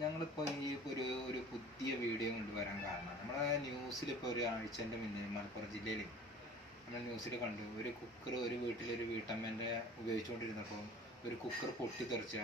ഞങ്ങളിപ്പോൾ ഈ ഒരു പുതിയ വീഡിയോ കൊണ്ടുവരാൻ കാരണം നമ്മളെ ന്യൂസിലിപ്പോൾ ഒരു ആഴ്ചൻ്റെ മുന്നേ മലപ്പുറം ജില്ലയിൽ നമ്മൾ ന്യൂസിൽ കണ്ടു ഒരു കുക്കർ ഒരു വീട്ടിലൊരു വീട്ടമ്മേൻ്റെ ഉപയോഗിച്ചുകൊണ്ടിരുന്നപ്പോൾ ഒരു കുക്കർ പൊട്ടിത്തെറിച്ച്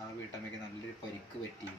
ആ വീട്ടമ്മയ്ക്ക് നല്ലൊരു പരിക്ക് പറ്റി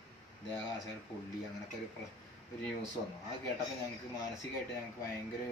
ദേഹാശാൽ പൊള്ളി അങ്ങനത്തെ ഒരു ന്യൂസ് വന്നു. അത് കേട്ടപ്പോൾ ഞങ്ങൾക്ക് മാനസികമായിട്ട് ഞങ്ങൾക്ക് ഭയങ്കര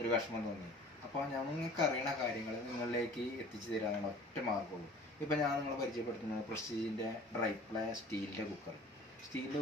ഒരു വിഷമം തോന്നി. അപ്പോൾ ഞങ്ങൾക്ക് അറിയണ കാര്യങ്ങൾ നിങ്ങളിലേക്ക് എത്തിച്ചു തരാനുള്ള ഒറ്റ മാർഗമുള്ളൂ. ഇപ്പം ഞാൻ നിങ്ങളെ പരിചയപ്പെടുത്തുന്നത് പ്രസ്റ്റീജിൻ്റെ ഡ്രൈപ്ലേ സ്റ്റീലിൻ്റെ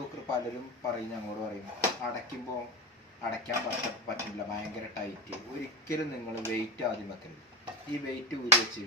കുക്കർ പലരും പറയും, ഞങ്ങളോട് പറയും അടയ്ക്കുമ്പോൾ അടയ്ക്കാൻ പറ്റില്ല, ഭയങ്കര ടൈറ്റ്. ഒരിക്കലും നിങ്ങൾ വെയിറ്റ് ആദ്യം വെക്കരുത്. ഈ വെയിറ്റ് ഊരി വെച്ച്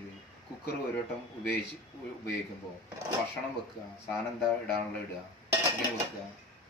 കുക്കർ ഒരു വട്ടം ഉപയോഗിക്കുമ്പോൾ ഭക്ഷണം വെക്കുക, സാധനം എന്താ ഇടാനുള്ള ഇടുക, ഇങ്ങനെ വെക്കുക.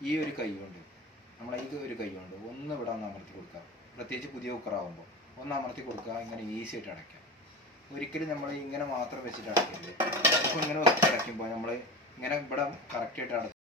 ഈ ഒരു കൈ കൊണ്ട് ഒരു കൈ കൊണ്ട് ഒന്ന് ഇവിടെ ഒന്ന് അമർത്തി കൊടുക്കുക. പ്രത്യേകിച്ച് പുതിയ കുക്കറാകുമ്പോൾ ഒന്ന് അമർത്തി കൊടുക്കുക. ഇങ്ങനെ ഈസി ആയിട്ട് അടയ്ക്കാം. ഒരിക്കലും നമ്മൾ ഇങ്ങനെ മാത്രം വെച്ചിട്ട് അടയ്ക്കരുത്. അപ്പോൾ ഇങ്ങനെ വെച്ച് അടയ്ക്കുമ്പോൾ നമ്മൾ ഇങ്ങനെ ഇവിടെ കറക്റ്റായിട്ട്